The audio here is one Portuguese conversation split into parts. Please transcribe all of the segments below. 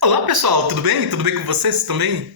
Olá pessoal, tudo bem? Tudo bem com vocês também?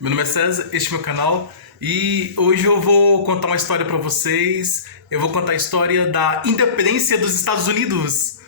Meu nome é César, este é meu canal e hoje eu vou contar uma história para vocês. Eu vou contar a história da independência dos Estados Unidos.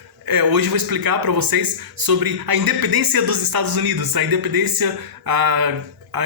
Hoje eu vou explicar para vocês sobre a independência dos Estados Unidos. A independência,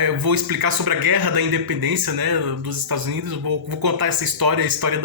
eu vou explicar sobre a guerra da independência, né, dos Estados Unidos. Eu vou contar essa história, a história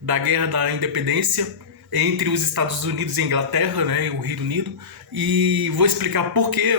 da guerra da independência entre os Estados Unidos e a Inglaterra, né, o Reino Unido, e vou explicar por que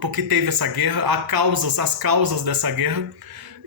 por que teve essa guerra, as causas dessa guerra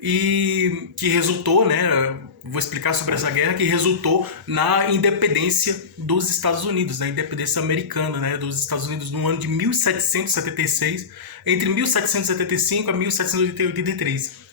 e que resultou, né, vou explicar sobre essa guerra que resultou na independência dos Estados Unidos, na independência americana, né, dos Estados Unidos no ano de 1776, entre 1775 a 1783.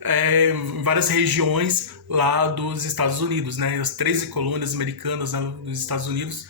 Em várias regiões lá dos Estados Unidos, né? As 13 colônias americanas, né, dos Estados Unidos,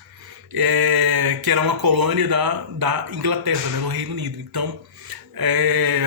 que era uma colônia da Inglaterra, né, do Reino Unido. Então,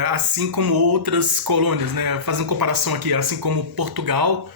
assim como outras colônias, né? Fazendo comparação aqui, assim como Portugal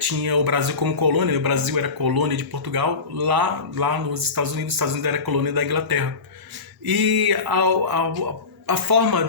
tinha o Brasil como colônia, o Brasil era colônia de Portugal, lá nos Estados Unidos era colônia da Inglaterra. E a forma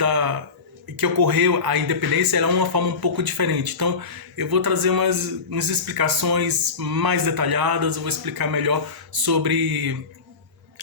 que ocorreu a independência era uma forma um pouco diferente. Então, eu vou trazer umas explicações mais detalhadas, eu vou explicar melhor sobre...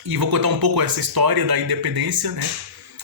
E vou contar um pouco essa história da independência, né?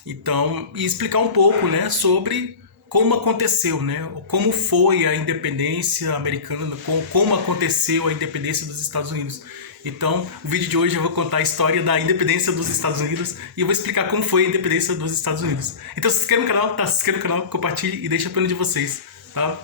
Então, e explicar um pouco, né, sobre como aconteceu, né? Como foi a independência americana, como aconteceu a independência dos Estados Unidos. Então, o vídeo de hoje eu vou contar a história da independência dos Estados Unidos e eu vou explicar como foi a independência dos Estados Unidos. Então, se inscreva no canal, tá? Se inscreva no canal, compartilhe e deixa a opinião de vocês, tá?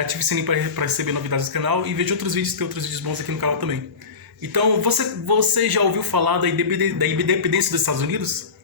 Ative o sininho para receber novidades do canal e veja outros vídeos, tem outros vídeos bons aqui no canal também. Então, você já ouviu falar da independência dos Estados Unidos?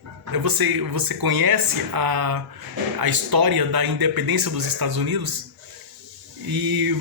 Você conhece a história da independência dos Estados Unidos? E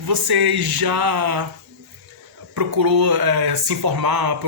você já procurou se informar,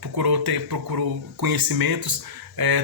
procurou conhecimentos,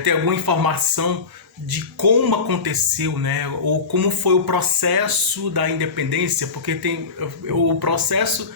ter alguma informação de como aconteceu, né? Ou como foi o processo da independência, porque tem o processo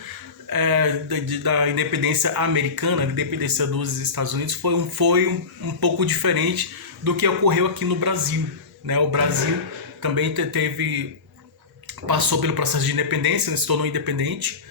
da independência americana, da independência dos Estados Unidos, foi um pouco diferente do que ocorreu aqui no Brasil, né? O Brasil também passou pelo processo de independência, né? Se tornou independente,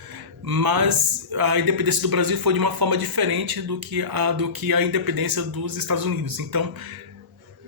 mas a independência do Brasil foi de uma forma diferente do que a independência dos Estados Unidos. Então,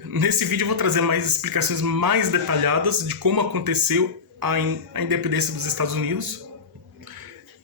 nesse vídeo eu vou trazer mais explicações mais detalhadas de como aconteceu a independência dos Estados Unidos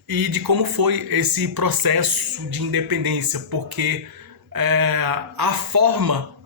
e de como foi esse processo de independência, porque a forma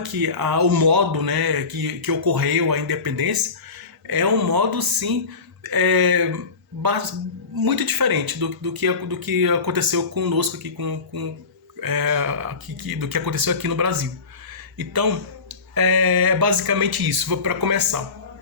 que o modo, né, que ocorreu a independência é um modo, sim, muito diferente do que aconteceu conosco aqui, do que aconteceu aqui no Brasil. Então, é basicamente isso. Para começar,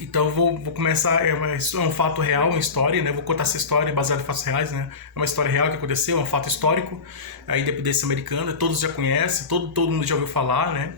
então vou começar, é um fato real, uma história, né? Vou contar essa história baseada em fatos reais, né? É uma história real que aconteceu, é um fato histórico, a independência americana, todos já conhecem, todo mundo já ouviu falar, né?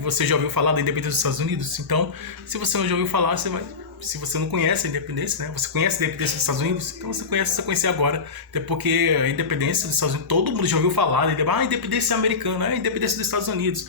Você já ouviu falar da independência dos Estados Unidos? Então, se você não já ouviu falar, se você não conhece a independência, né? Você conhece a independência dos Estados Unidos? Então você precisa conhecer agora, até porque a independência dos Estados Unidos, todo mundo já ouviu falar, né? A independência americana, a independência dos Estados Unidos.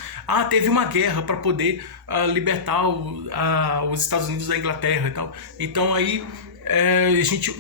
Teve uma guerra para poder libertar os Estados Unidos da Inglaterra e tal. Então aí a gente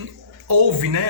ouve, né?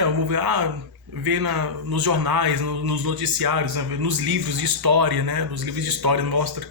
Vê nos jornais, nos noticiários, né, nos livros de história, né? Nos livros de história mostra,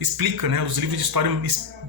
explica, né? Os livros de história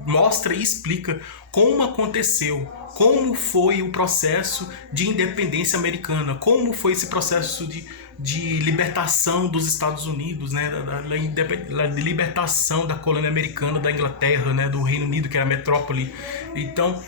mostra e explica como aconteceu, como foi o processo de independência americana, como foi esse processo de libertação dos Estados Unidos, né? Da libertação da colônia americana da Inglaterra, né? Do Reino Unido, que era a metrópole. Então,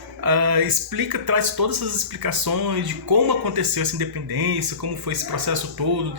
traz todas essas explicações de como aconteceu essa independência, como foi esse processo todo,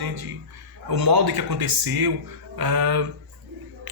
o modo que aconteceu,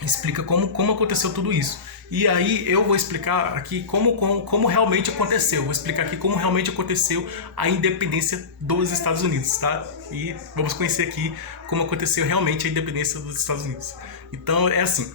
explica como aconteceu tudo isso. E aí eu vou explicar aqui como realmente aconteceu. Vou explicar aqui como realmente aconteceu a independência dos Estados Unidos, tá? E vamos conhecer aqui como aconteceu realmente a independência dos Estados Unidos. Então é assim,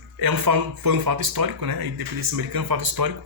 foi um fato histórico, né? A independência americana é um fato histórico.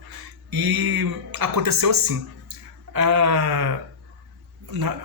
E aconteceu assim.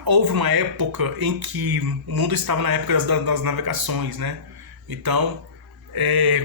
houve uma época em que o mundo estava na época das navegações, né? Então,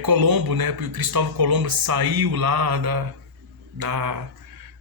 Colombo, né? Cristóvão Colombo saiu lá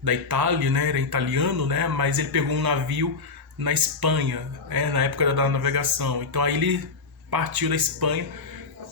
da Itália, né? Era italiano, né? Mas ele pegou um navio na Espanha, na época da navegação. Então aí ele partiu da Espanha,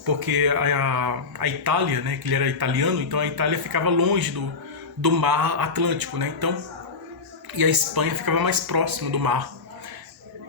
porque a Itália, né? Que ele era italiano, então a Itália ficava longe do mar Atlântico, né? Então, e a Espanha ficava mais próximo do mar,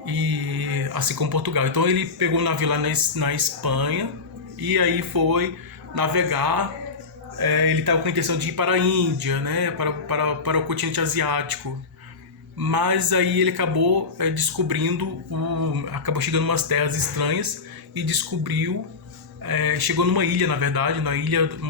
e assim como Portugal. Então ele pegou um navio lá na Espanha e aí foi navegar. Ele estava com a intenção de ir para a Índia, né, para o continente asiático, mas aí ele acabou acabou chegando em umas terras estranhas e descobriu, chegou numa ilha, na verdade,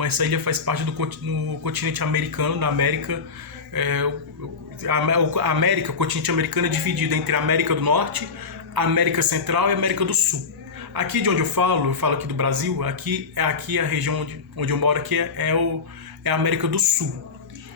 essa ilha faz parte do continente americano, da América. A América, o continente americano é dividido entre a América do Norte, a América Central e a América do Sul. Aqui de onde eu falo aqui do Brasil, aqui a região onde eu moro aqui é a América do Sul,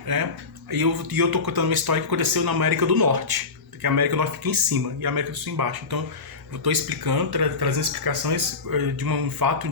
né? E eu tô contando uma história que aconteceu na América do Norte, que a América do Norte fica em cima e a América do Sul embaixo. Então eu tô explicando, trazendo explicações de um fato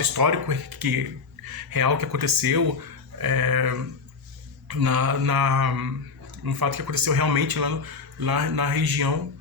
histórico real que aconteceu, um fato que aconteceu realmente lá na região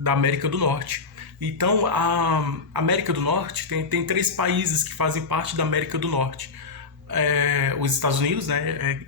da América do Norte. Então, a América do Norte tem 3 países que fazem parte da América do Norte. Os Estados Unidos, né,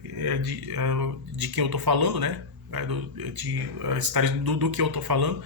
de quem eu estou falando, né, do que eu estou falando,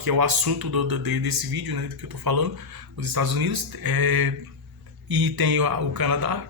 que é o assunto desse vídeo, né, do que eu estou falando, os Estados Unidos, e tem o Canadá,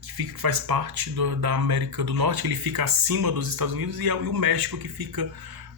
que faz parte da América do Norte, ele fica acima dos Estados Unidos, e o México, que fica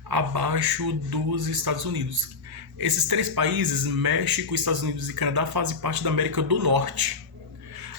abaixo dos Estados Unidos. Esses 3 países, México, Estados Unidos e Canadá, fazem parte da América do Norte.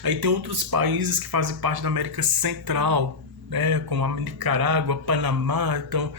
Aí tem outros países que fazem parte da América Central, né, como a Nicarágua, Panamá, então,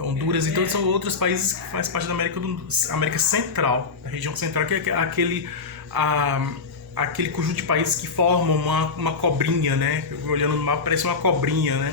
Honduras. Então são outros países que fazem parte da América Central, a região central, que é aquele conjunto de países que formam uma cobrinha, né? Olhando no mapa, parece uma cobrinha, né?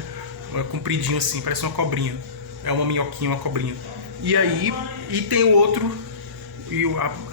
Compridinho assim, parece uma cobrinha. É uma minhoquinha, uma cobrinha. E tem o outro,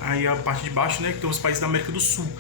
aí a parte de baixo, né? Que tem os países da América do Sul.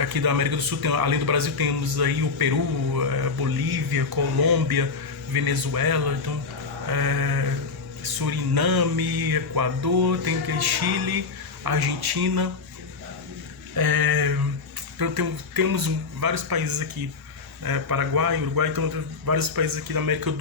Aqui da América do Sul, além do Brasil, temos aí o Peru, Bolívia, Colômbia, Venezuela, então, Suriname, Equador, tem Chile, Argentina. Então temos vários países aqui, Paraguai, Uruguai, então tem vários países aqui da América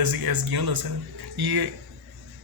as Guianas, né? E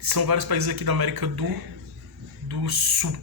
são vários países aqui da América do Sul,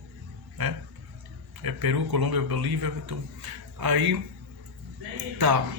né? Peru, Colômbia, Bolívia, então aí tá.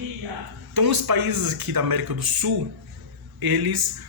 Então os países aqui da América do Sul, eles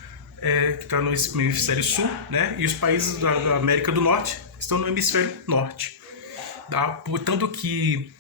que estão no hemisfério sul, né? E os países da América do Norte estão no hemisfério norte. Tá? Portanto que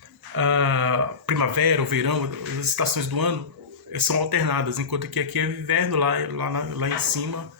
primavera, o verão, as estações do ano são alternadas, enquanto que aqui é inverno, lá em cima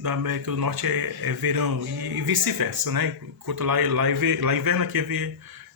da América do Norte é verão, e vice-versa, né? Enquanto lá é inverno, aqui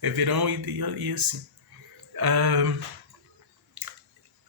é verão, e assim.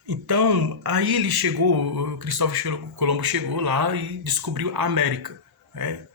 Então, aí o Cristóvão Colombo chegou lá e descobriu a América, né?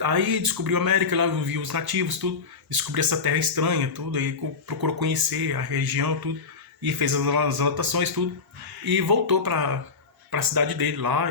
Aí descobriu a América, lá viu os nativos, tudo, descobriu essa terra estranha, tudo, aí procurou conhecer a região, tudo, e fez as anotações, tudo, e voltou para a cidade dele lá.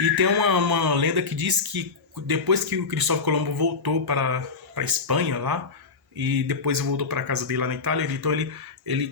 E tem uma lenda que diz que depois que o Cristóvão Colombo voltou para a Espanha lá, e depois voltou para a casa dele lá na Itália, então ele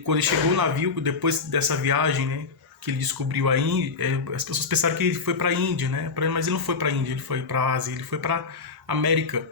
quando ele chegou no navio, depois dessa viagem, né, que ele descobriu a Índia, as pessoas pensaram que ele foi para a Índia, né, mas ele não foi para a Índia, ele foi para a Ásia, ele foi para América,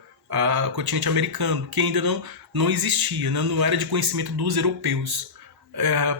o continente americano, que ainda não existia, né, não era de conhecimento dos europeus.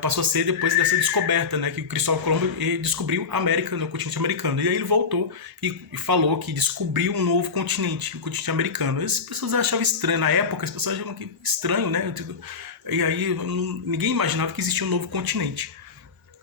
Passou a ser depois dessa descoberta, né, que o Cristóvão Colombo descobriu a América, no continente americano. E aí ele voltou e falou que descobriu um novo continente, o continente americano. As pessoas achavam estranho, na época as pessoas achavam que estranho, né? E aí ninguém imaginava que existia um novo continente.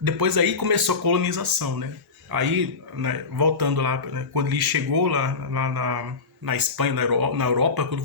Depois aí começou a colonização, né? Aí, né, voltando lá, né, quando ele chegou lá na Espanha, na Europa, quando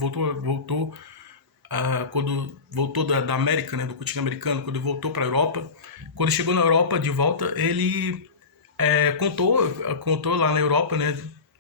voltou da América, né, do continente americano, quando voltou para a Europa, quando chegou na Europa de volta, ele contou lá na Europa, né?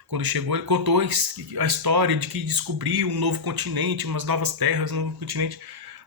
Quando chegou, ele contou a história de que descobriu um novo continente, umas novas terras, um novo continente.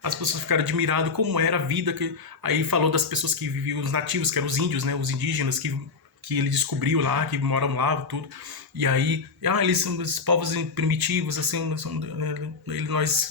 As pessoas ficaram admiradas como era a vida. Aí falou das pessoas que viviam, os nativos, que eram os índios, né? Os indígenas que ele descobriu lá, que moram lá, tudo. E aí, eles são os povos primitivos, assim,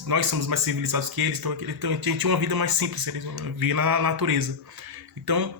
nós somos mais civilizados que eles, então tinha uma vida mais simples, eles viviam na natureza. Então,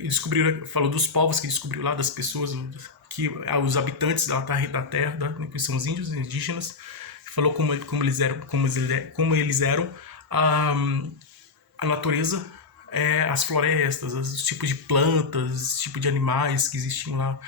descobriram, falou dos povos que descobriu lá, das pessoas, que os habitantes da terra, que são os índios, indígenas, falou como eles eram a natureza, as florestas, os tipos de plantas, os tipos de animais que existiam lá,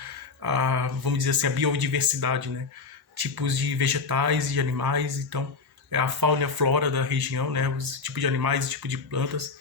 vamos dizer assim, a biodiversidade, né? Tipos de vegetais e animais, então a fauna e a flora da região, né? Os tipos de animais, os tipos de plantas,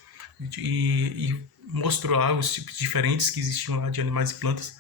e mostrou lá os tipos diferentes que existiam lá de animais e plantas.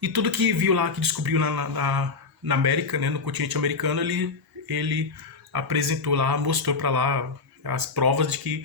E tudo que viu lá, que descobriu na América, né, no continente americano, ele apresentou lá, mostrou para lá as provas de que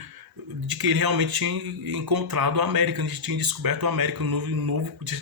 ele realmente tinha encontrado a América, ele tinha descoberto a América,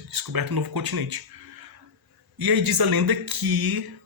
descoberto um novo continente. E aí diz a lenda que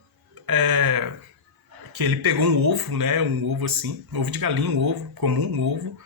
ele pegou um ovo, né, um ovo assim, um ovo de galinha, um ovo comum, um ovo,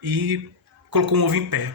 e colocou um ovo em pé.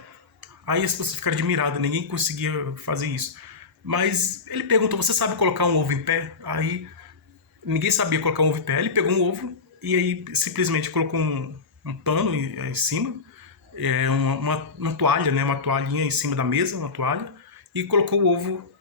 Aí as pessoas ficaram admiradas, ninguém conseguia fazer isso. Mas ele perguntou, você sabe colocar um ovo em pé? Aí ninguém sabia colocar um ovo em pé. Ele pegou um ovo e aí simplesmente colocou um pano em cima, uma toalha, né, uma toalhinha em cima da mesa, uma toalha, e colocou o ovo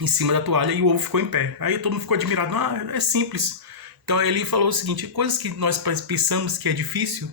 em cima da toalha e o ovo ficou em pé. Aí todo mundo ficou admirado, é simples. Então ele falou o seguinte, coisas que nós pensamos que é difícil,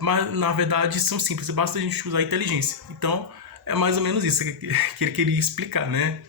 mas na verdade são simples, basta a gente usar a inteligência. Então é mais ou menos isso que ele queria explicar, né?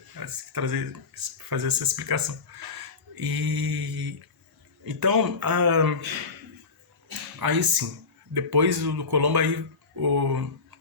Fazer essa explicação. E então, aí sim, depois do Colombo,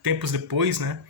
tempos depois, né?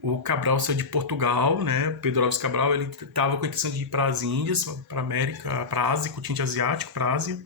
O Cabral saiu de Portugal, né? Pedro Álvares Cabral, ele estava com a intenção de ir para as Índias, para a América, para a Ásia, continente asiático, para a Ásia,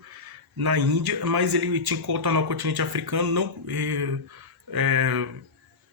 na Índia, mas ele tinha que contornar o continente africano, não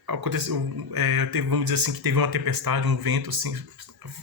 aconteceu, vamos dizer assim, que teve uma tempestade, um vento, assim,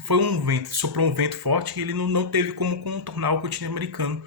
foi um vento, soprou um vento forte e ele não teve como contornar o continente americano.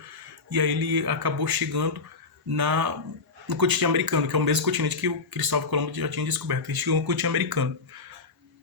E aí ele acabou chegando no continente americano, que é o mesmo continente que o Cristóvão Colombo já tinha descoberto. Ele chegou no continente americano.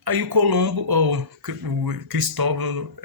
Aí o Cristóvão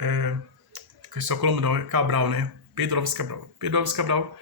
Colombo não, Cabral, né? Pedro Álvares Cabral. Pedro Álvares Cabral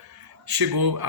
chegou...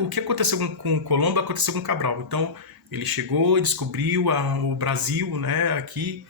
o que aconteceu com o Colombo aconteceu com o Cabral. Então, ele chegou, descobriu o Brasil, né? Aqui,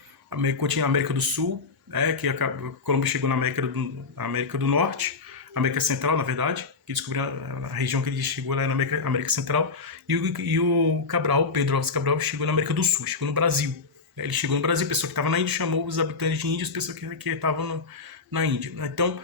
continha a América do Sul, né? Que o Colombo chegou na América do Norte, América Central, na verdade, que descobriu a região que ele chegou lá na América Central, e o Cabral, Pedro Álvares Cabral, chegou na América do Sul, chegou no Brasil. Ele chegou no Brasil, pessoa que estava na Índia, chamou os habitantes de índios, pessoa que estavam na Índia. Então,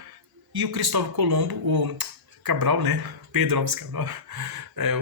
e o Cristóvão Colombo, o Cabral, né? Pedro Álvares Cabral,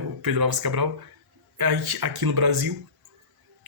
o Pedro Álvares Cabral, aqui no Brasil,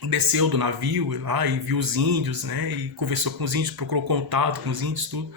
desceu do navio lá e viu os índios, né? E conversou com os índios, procurou contato com os índios, tudo.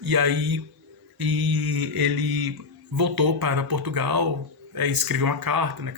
E aí ele voltou para Portugal, escreveu uma carta, né?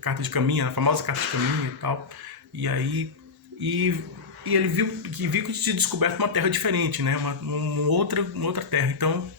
Carta de caminho, a famosa carta de caminho e tal. E aí ele viu que tinha descoberto uma terra diferente, né? Uma outra terra. Então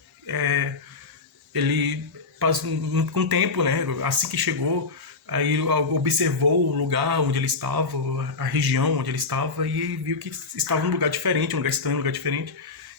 ele passou um tempo, né? Assim que chegou, aí ele observou o lugar onde ele estava, a região onde ele estava, e viu que estava num lugar diferente, um lugar estranho, um lugar diferente.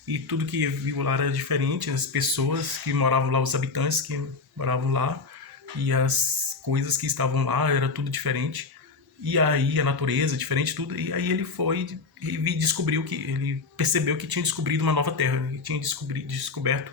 E tudo que viu lá era diferente, as pessoas que moravam lá, os habitantes que moravam lá, e as coisas que estavam lá, era tudo diferente. E aí a natureza, diferente, tudo. E aí ele foi e descobriu ele percebeu que tinha descobrido uma nova terra, ele tinha descoberto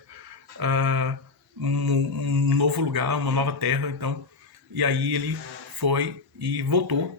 um novo lugar, uma nova terra. Então, e aí ele foi e voltou,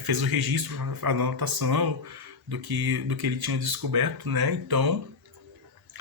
fez o registro, a anotação do que ele tinha descoberto, né? Então,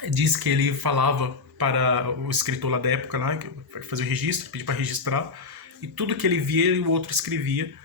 diz que ele falava para o escritor lá da época, né, que fazia o registro, pedia para registrar, e tudo que ele via, o outro escrevia,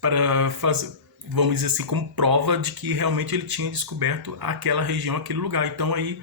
para fazer, vamos dizer assim, como prova de que realmente ele tinha descoberto aquela região, aquele lugar. Então aí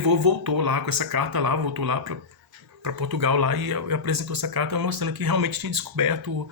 voltou lá com essa carta lá, voltou lá para Portugal lá e apresentou essa carta mostrando que realmente tinha descoberto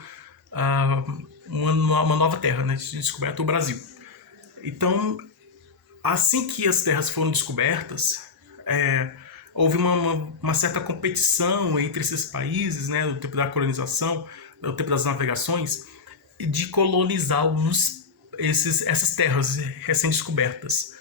ah, uma nova terra, né, descoberta, o Brasil. Então, assim que as terras foram descobertas, houve uma certa competição entre esses países, né, no tempo da colonização, no tempo das navegações, de colonizar essas terras recém-descobertas.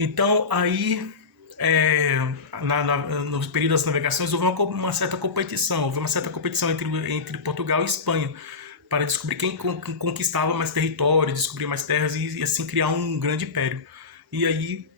Então, aí, no período das navegações, houve uma certa competição. Houve uma certa competição entre Portugal e Espanha para descobrir quem conquistava mais território, descobrir mais terras e assim criar um grande império. E aí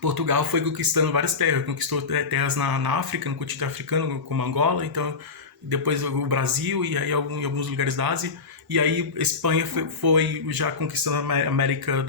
Portugal foi conquistando várias terras, conquistou terras na África, no continente africano, como Angola, então depois o Brasil e aí em alguns lugares da Ásia. E aí Espanha foi já conquistando a América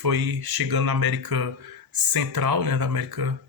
foi chegando na América Central, né, da América,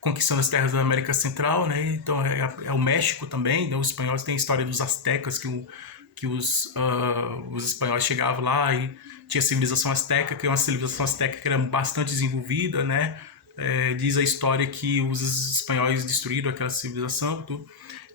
conquistando as terras da América Central, né? Então é o México também, né? Os espanhóis têm a história dos astecas que os espanhóis chegavam lá e tinha a civilização asteca, que é uma civilização asteca que era bastante desenvolvida, né? Diz a história que os espanhóis destruíram aquela civilização, tudo,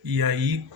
e aí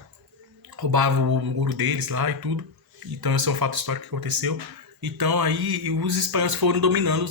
roubavam o ouro deles lá e tudo. Então esse é um fato histórico que aconteceu. Então aí os espanhóis foram dominando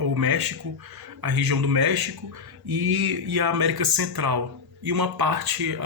o México, a região do México e a América Central. E uma parte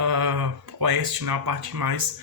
oeste, né, a parte mais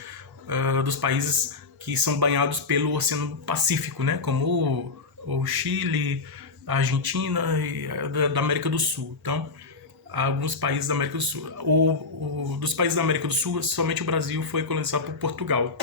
dos países que são banhados pelo Oceano Pacífico, né, como o Chile, a Argentina e da América do Sul. Então, alguns países da América do Sul. Dos países da América do Sul, somente o Brasil foi colonizado por Portugal,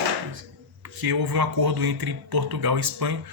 que houve um acordo entre Portugal e Espanha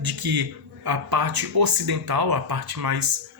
de que a parte ocidental, a parte mais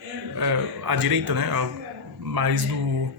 à direita, né, mais do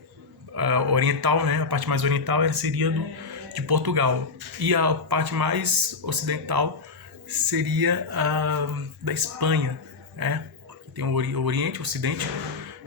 oriental, né, a parte mais oriental seria de Portugal, e a parte mais ocidental seria da Espanha, né? Tem o Oriente, o Ocidente.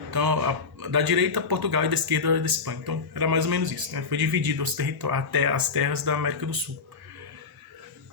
Então, da direita Portugal e da esquerda da Espanha. Então, era mais ou menos isso, né? Foi dividido até as terras da América do Sul.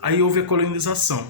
Aí houve a colonização.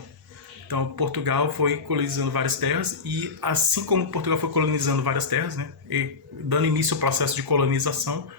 Então, Portugal foi colonizando várias terras e, assim como Portugal foi colonizando várias terras, né, e dando início ao processo de colonização,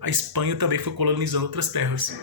a Espanha também foi colonizando outras terras.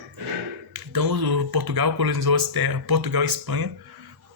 Então, Portugal colonizou as terras. Portugal e Espanha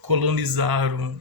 colonizaram.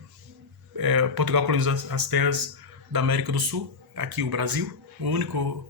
Portugal colonizou as terras da América do Sul, aqui o Brasil, o único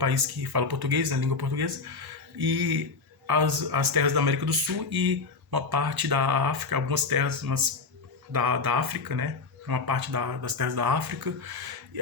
país que fala português, na língua portuguesa, e as terras da América do Sul e uma parte da África, algumas terras da África, né? Uma parte das terras da África.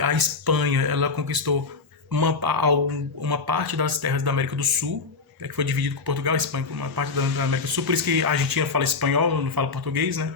A Espanha, ela conquistou uma parte das terras da América do Sul, que foi dividido com Portugal, a Espanha, uma parte da América do Sul, por isso que a Argentina fala espanhol, não fala português, né?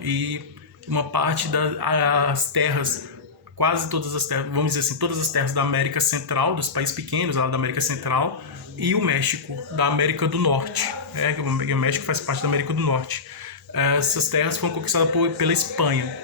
E uma parte das terras, quase todas as terras, vamos dizer assim, todas as terras da América Central, dos países pequenos lá da América Central, e o México, da América do Norte. O México faz parte da América do Norte. Essas terras foram conquistadas pela Espanha.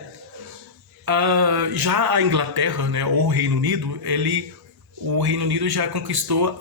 Já a Inglaterra, né, ou o Reino Unido, o Reino Unido já conquistou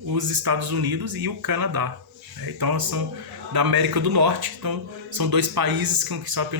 os Estados Unidos e o Canadá. Então, são da América do Norte. Então, são dois países que conquistaram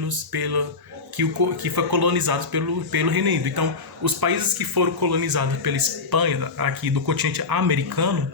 que foi colonizados pelo Reino Unido. Então, os países que foram colonizados pela Espanha, aqui do continente americano,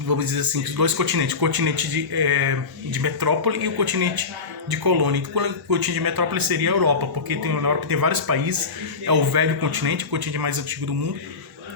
vamos dizer assim, os dois continentes, o continente de metrópole e o continente de colônia. O continente de metrópole seria a Europa, porque na Europa tem vários países, é o velho continente, o continente mais antigo do mundo.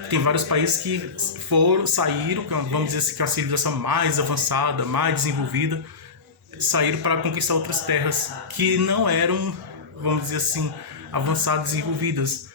Tem vários países que saíram, vamos dizer assim, que é a civilização mais avançada, mais desenvolvida, saíram para conquistar outras terras que não eram, vamos dizer assim, avançadas e desenvolvidas.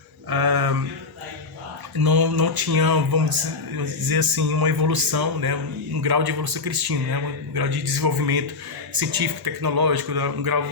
Não tinha, vamos dizer assim, uma evolução, né, um grau de evolução crescente, né, um grau de desenvolvimento científico, tecnológico, um grau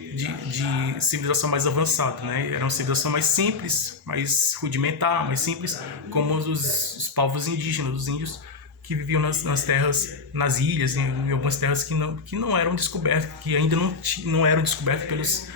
de civilização mais avançada, né? Era uma civilização mais simples, mais rudimentar, mais simples, como os povos indígenas, os índios que viviam nas terras, nas ilhas, em algumas terras que não eram descobertas, que ainda não eram descobertas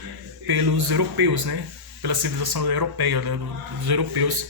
pelos europeus, né? Pela civilização europeia, né? Dos europeus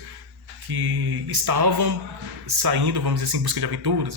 que estavam saindo, vamos dizer assim, em busca de aventuras,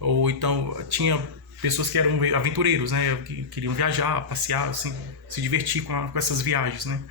ou então tinha pessoas que eram aventureiros, né, que queriam viajar, passear, assim, se divertir com essas viagens, né.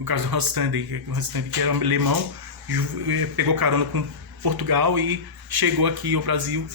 No caso do Hans Staden, que era um alemão, pegou carona com Portugal e chegou aqui ao Brasil,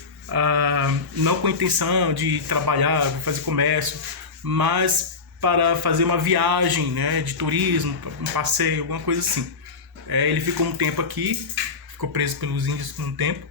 não com a intenção de trabalhar, fazer comércio, mas para fazer uma viagem, né, de turismo, um passeio, alguma coisa assim. Ele ficou um tempo aqui, ficou preso pelos índios por um tempo.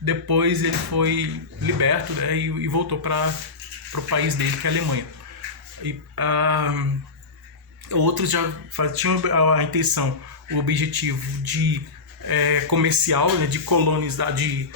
Depois ele foi liberto, né, e voltou para o país dele, que é a Alemanha. E, outros já tinham a intenção, o objetivo de comercial, né, de colonizar, de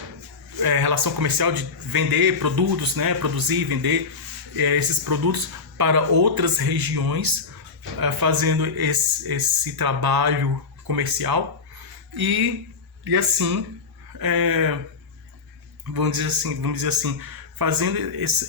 relação comercial, de vender produtos, né, produzir e vender esses produtos para outras regiões, fazendo esse trabalho comercial e assim, vamos dizer assim, fazendo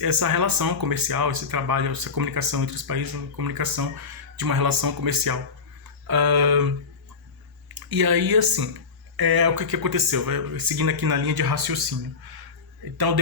essa relação comercial, esse trabalho, essa comunicação entre os países, a comunicação de uma relação comercial. E aí, assim, o que aconteceu? Seguindo aqui na linha de raciocínio. Então,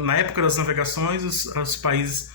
na época das navegações, os países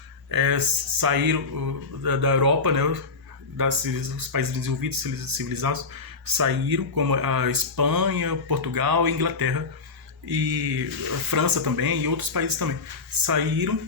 saíram da Europa, né? Os países desenvolvidos, civilizados, saíram, como a Espanha, Portugal e Inglaterra, e a França também, e outros países também, saíram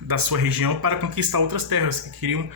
da sua região para conquistar outras terras, que queriam,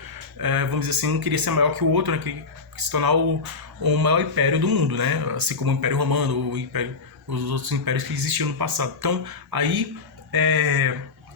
vamos dizer assim, um queria ser maior que o outro, né? Queria se tornar o maior império do mundo, né? Assim como o Império Romano, os outros impérios que existiam no passado. Então, aí,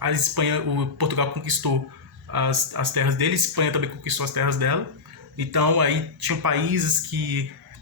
a Espanha, Portugal conquistou as terras dele, a Espanha também conquistou as terras dela. Então, aí tinham países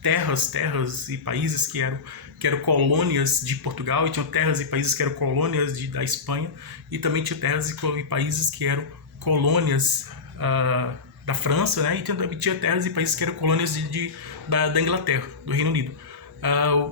terras e países que eram colônias de Portugal, e tinham terras e países que eram colônias da Espanha, e também tinha terras e países que eram colônias da França, né? E também tinha terras e países que eram colônias da Inglaterra, do Reino Unido.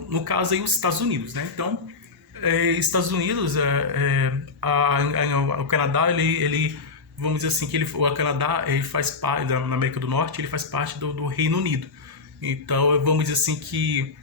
No caso aí, os Estados Unidos, né? Então, Estados Unidos, o Canadá, ele vamos dizer assim, que o Canadá ele faz parte, na América do Norte, ele faz parte do Reino Unido. Então, vamos dizer assim que,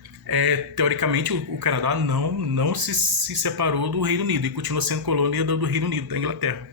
teoricamente, o Canadá não se separou do Reino Unido e continua sendo colônia do Reino Unido, da Inglaterra.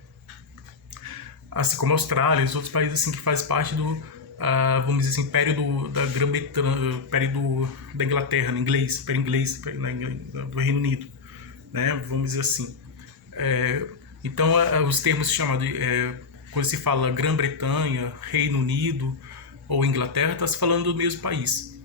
Assim como a Austrália e os outros países assim, que fazem parte do, vamos dizer assim, Império da Grã-Bretanha, Império da Inglaterra, no inglês, Império Inglês, do Reino Unido, né? Vamos dizer assim. Então, os termos chamados, quando se fala Grã-Bretanha, Reino Unido ou Inglaterra, está se falando do mesmo país.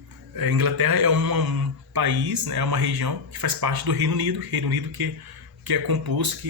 Inglaterra é um país, né, é uma região que faz parte do Reino Unido que é composto,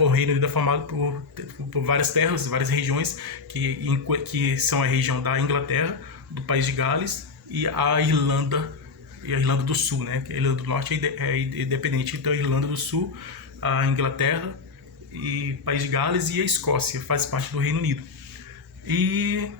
o Reino Unido é formado por várias terras, várias regiões, que são a região da Inglaterra, do País de Gales e a Irlanda do Sul, né? A Irlanda do Norte é independente, então a Irlanda do Sul, a Inglaterra e País de Gales e a Escócia faz parte do Reino Unido. E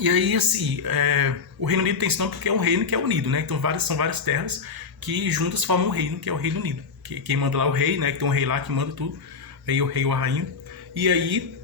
aí, assim, o Reino Unido tem esse nome porque é um reino que é unido, né? Então são várias terras que juntas formam um reino, que é o Reino Unido. Quem manda lá é o rei, né? Que tem um rei lá que manda tudo. Aí o rei ou a rainha. E aí,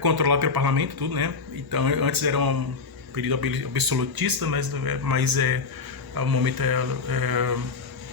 controlado pelo parlamento, tudo, né? Então, antes era um período absolutista, mas ao momento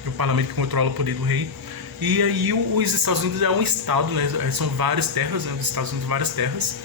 o parlamento que controla o poder do rei. E aí, os Estados Unidos é um estado, né? São várias terras, né? Os Estados Unidos, várias terras.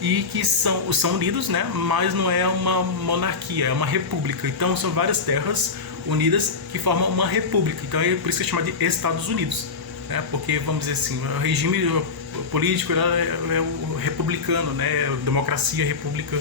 E que são unidos, né? Mas não é uma monarquia, é uma república. Então, são várias terras unidas que formam uma república. Então é por isso que é chamado de Estados Unidos, né? Porque, vamos dizer assim, o regime político é o republicano, né? A democracia, república,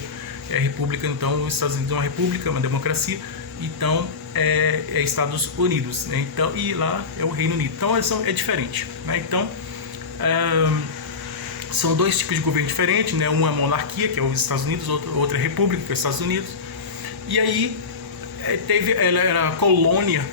então os Estados Unidos é uma república, uma democracia, então é Estados Unidos, né? Então, e lá é o Reino Unido. Então é diferente, né? Então são dois tipos de governo diferentes, né? Um é monarquia, que é os Estados Unidos, outra é república, que é os Estados Unidos. E aí ela era colônia,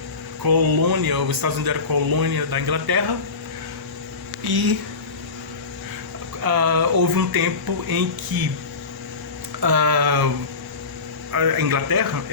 os Estados Unidos era colônia da Inglaterra, e houve um tempo em que a Inglaterra,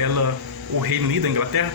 o Reino Unido, a Inglaterra,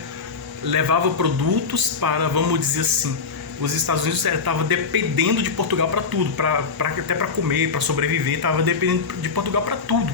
levava produtos para, vamos dizer assim, os Estados Unidos estavam dependendo de Portugal para tudo, até para comer, para sobreviver, estava dependendo de Portugal para tudo.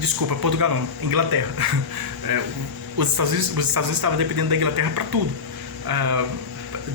Desculpa, Portugal não, Inglaterra. Os Estados Unidos estavam dependendo da Inglaterra para tudo.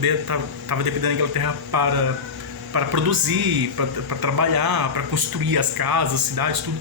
Estava dependendo da Inglaterra para produzir, para trabalhar, para construir as casas, as cidades, tudo.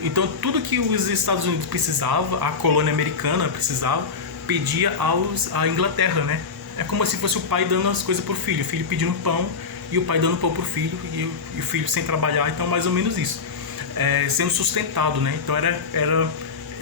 Então tudo que os Estados Unidos precisava, a colônia americana precisava, pedia à Inglaterra, né? É como se fosse o pai dando as coisas pro filho, o filho pedindo pão e o pai dando pão pro filho e o filho sem trabalhar, então mais ou menos isso. Sendo sustentado, né? Então era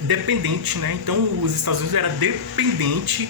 dependente, né? Então os Estados Unidos era dependente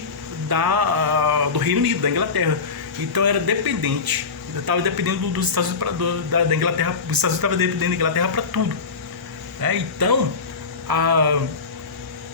do Reino Unido, da Inglaterra. Então era dependente, estava dependendo dos Estados Unidos da Inglaterra, os Estados Unidos estavam dependendo da Inglaterra para tudo. Então,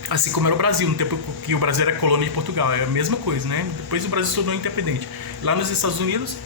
assim como era o Brasil, no tempo que o Brasil era colônia de Portugal, é a mesma coisa, né? Depois o Brasil se tornou independente. Lá nos Estados Unidos,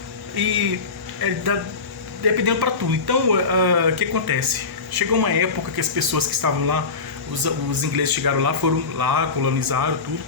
dependendo para tudo. Então, o que acontece? Chegou uma época que as pessoas que estavam lá, os ingleses chegaram lá, foram lá, colonizaram tudo,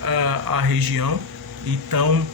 a região. Então,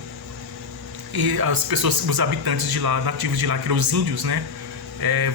e as pessoas, os habitantes de lá, nativos de lá, que eram os índios, né?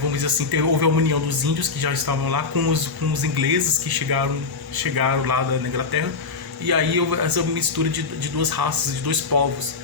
Vamos dizer assim, houve a união dos índios que já estavam lá com os ingleses que chegaram lá da Inglaterra, e aí houve essa mistura de duas raças, de dois povos,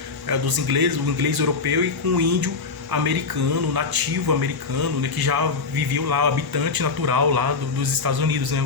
dos ingleses, o inglês europeu e com o índio americano, nativo americano, né, que já vivia lá, habitante natural lá dos Estados Unidos, né,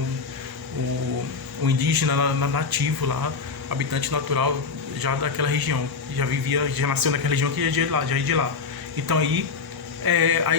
o indígena nativo lá, habitante natural já daquela região, já nasceu naquela região que já é de lá. Então aí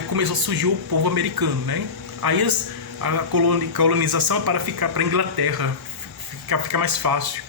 começou a surgir o povo americano, né? Aí a colonização é para ficar para a Inglaterra, ficar mais fácil,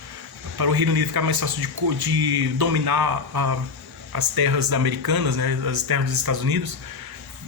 para o Reino Unido ficar mais fácil de dominar as terras americanas, né? As terras dos Estados Unidos.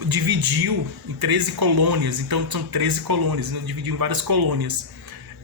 Dividiu em 13 colônias, então são 13 colônias, né? Dividiu em várias colônias.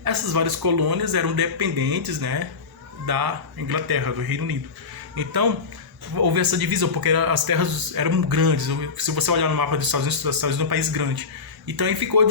Essas várias colônias eram dependentes, né, da Inglaterra, do Reino Unido. Então houve essa divisão, porque as terras eram grandes. Se você olhar no mapa dos Estados Unidos é um país grande. Então aí ficou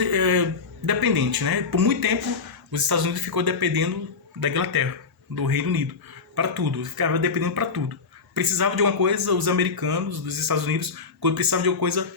dependente, né? Por muito tempo os Estados Unidos ficou dependendo da Inglaterra, do Reino Unido, para tudo. Ficava dependendo para tudo. Precisava de uma coisa, os americanos dos Estados Unidos, quando precisava de uma coisa,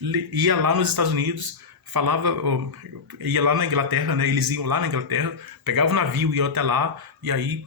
ia lá nos Estados Unidos, ia lá na Inglaterra, né? Eles iam lá na Inglaterra, pegavam o navio, iam até lá, e aí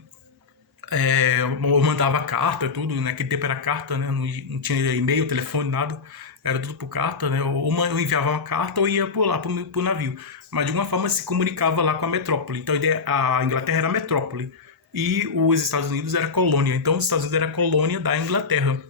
mandava carta, tudo, naquele tempo era carta, né? Não tinha e-mail, telefone, nada, era tudo por carta, né? Ou enviava uma carta ou ia por lá, pro navio. Mas de alguma forma se comunicava lá com a metrópole. Então a Inglaterra era a metrópole e os Estados Unidos era colônia. Então os Estados Unidos era colônia da Inglaterra.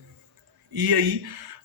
E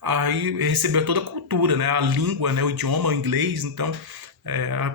aí recebeu toda a cultura, né? A língua, né? O idioma, o inglês. Então,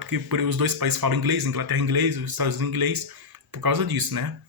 porque os dois países falam inglês, a Inglaterra inglês, os Estados Unidos inglês, por causa disso, né?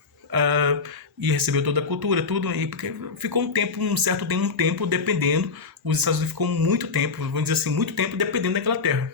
E recebeu toda a cultura, tudo, e porque ficou um tempo dependendo, os Estados Unidos ficou muito tempo, vamos dizer assim, muito tempo dependendo da Inglaterra.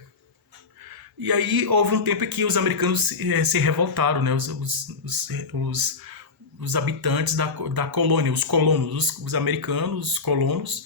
E aí houve um tempo em que os americanos se revoltaram, né? Os habitantes da colônia, os colonos, os americanos, os colonos,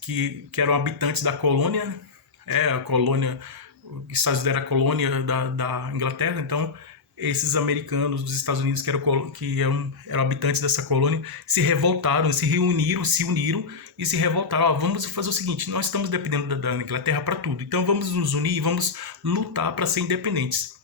que eram habitantes da colônia, a colônia, os Estados Unidos era a colônia da Inglaterra, então esses americanos dos Estados Unidos que eram habitantes dessa colônia se revoltaram, se uniram e se revoltaram. Vamos fazer o seguinte, nós estamos dependendo da Inglaterra para tudo, então vamos nos unir e vamos lutar para ser independentes.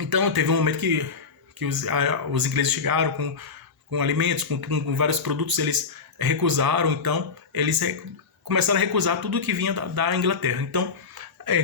Então teve um momento que os ingleses chegaram com alimentos, com vários produtos, eles recusaram, então eles começaram a recusar tudo que vinha da Inglaterra. Então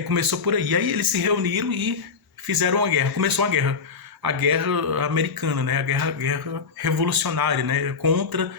começou por aí. Aí eles se reuniram e fizeram uma guerra. Começou a guerra americana, né? A guerra revolucionária, né? Contra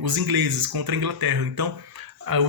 os ingleses, contra a Inglaterra. Então,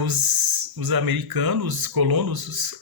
os americanos, os colonos,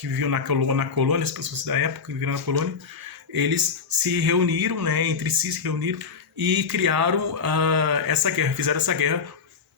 que viviam na colônia, as pessoas da época que viviam na colônia, eles se reuniram, né? Entre si se reuniram e criaram essa guerra, fizeram essa guerra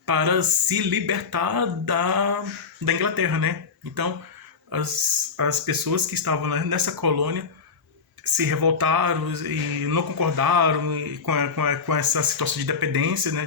para se libertar da Inglaterra, né? Então, as pessoas que estavam nessa colônia se revoltaram e não concordaram com essa situação de dependência, né,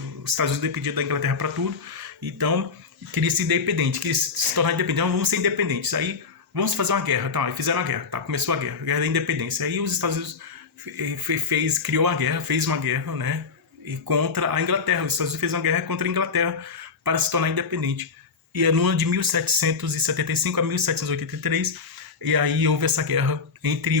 os Estados Unidos dependiam da Inglaterra para tudo, então queria ser independente, queria se tornar independente, vamos ser independentes, aí vamos fazer uma guerra, tá, aí fizeram a guerra, tá, começou a guerra da independência, aí os Estados Unidos criou a guerra, fez uma guerra, né, e contra a Inglaterra, os Estados Unidos fez uma guerra contra a Inglaterra para se tornar independente. E é no ano de 1775 a 1783, e aí houve essa guerra entre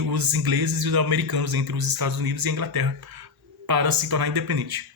os ingleses e os americanos, entre os Estados Unidos e a Inglaterra, para se tornar independente.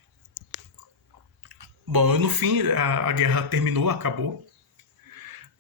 Bom, no fim, a guerra terminou, acabou.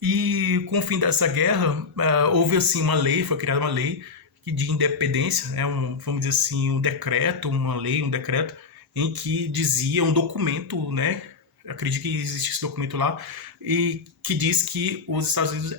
E com o fim dessa guerra, houve assim uma lei, foi criada uma lei de independência, vamos dizer assim, um decreto, uma lei, um decreto, em que dizia um documento, né? Acredito que existe esse documento lá, e que diz que os Estados Unidos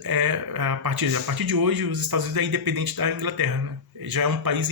a partir de hoje, os Estados Unidos é independente da Inglaterra, né? Já é um país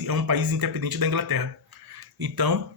independente da Inglaterra. Então,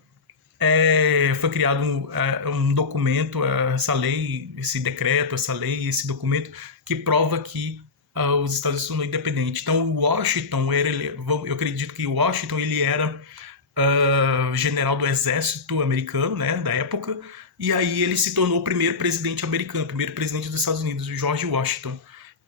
foi criado um documento, essa lei, esse decreto, essa lei, esse documento que prova que os Estados Unidos são independentes. Então, o Washington eu acredito que o Washington ele era general do exército americano, né, da época, e aí ele se tornou o primeiro presidente americano, o primeiro presidente dos Estados Unidos, o George Washington,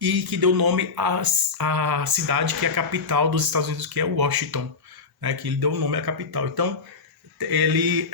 e que deu nome à cidade que é a capital dos Estados Unidos, que é Washington, né, que ele deu o nome à capital. Então, ele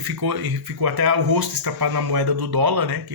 ficou até o rosto estampado na moeda do dólar, né?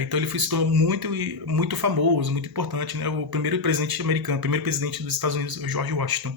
Então ele se tornou muito famoso, muito importante, né? O primeiro presidente americano, o primeiro presidente dos Estados Unidos, o George Washington.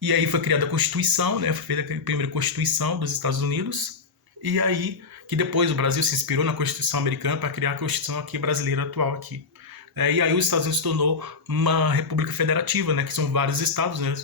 E aí foi criada a Constituição, né? Foi feita a primeira Constituição dos Estados Unidos. E aí que depois o Brasil se inspirou na Constituição americana para criar a Constituição aqui brasileira atual aqui. E aí os Estados Unidos se tornou uma república federativa, né? Que são vários estados, né?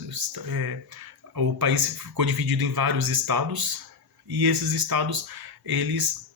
O país ficou dividido em vários estados e esses estados eles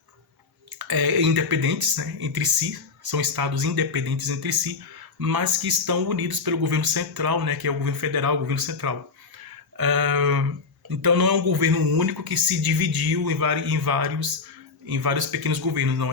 independentes, né, entre si, são estados independentes entre si, mas que estão unidos pelo governo central, né, que é o governo federal, o governo central. Então não é um governo único que se dividiu em vários pequenos governos, não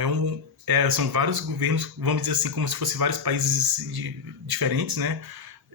são vários governos, vamos dizer assim, como se fossem vários países diferentes, né,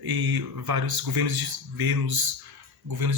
e vários governos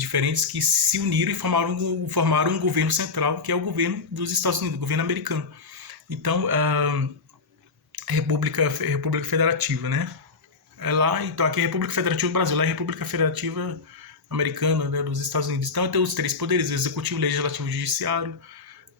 diferentes que se uniram e formaram um governo central, que é o governo dos Estados Unidos, o governo americano. Então, República Federativa, né? Então aqui é a República Federativa do Brasil, lá é a República Federativa Americana, né, dos Estados Unidos. Então tem os três poderes, executivo, legislativo e judiciário,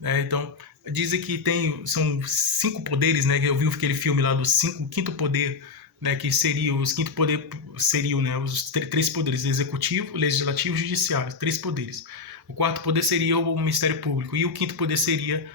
né? Então dizem que são 5 poderes, né? Eu vi aquele filme lá do quinto poder, né, que seria os quinto poder seriam, né, os 3 poderes: executivo, legislativo e judiciário, 3 poderes. O quarto poder seria o Ministério Público e o quinto poder seria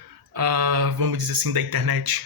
vamos dizer assim, da internet.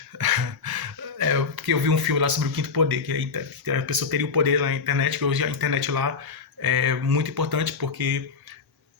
Porque eu vi um filme lá sobre o quinto poder, que a pessoa teria o poder na internet, que hoje a internet lá é muito importante porque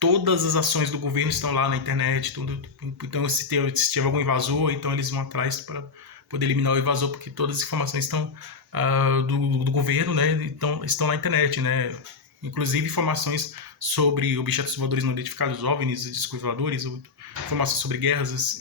todas as ações do governo estão lá na internet, tudo. Então se tiver algum invasor, então eles vão atrás para poder eliminar o invasor, porque todas as informações estão do governo, né, então, estão na internet, né, inclusive informações sobre objetos voadores não identificados, OVNIs, discos voadores, informações sobre guerras,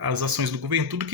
as ações do governo, tudo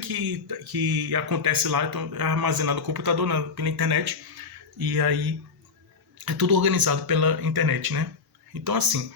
que acontece lá então, é armazenado no computador, pela internet, e aí é tudo organizado pela internet, né? Então, assim,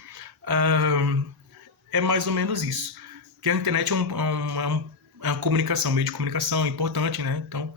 é mais ou menos isso. Porque a internet é uma comunicação, meio de comunicação importante, né? Então,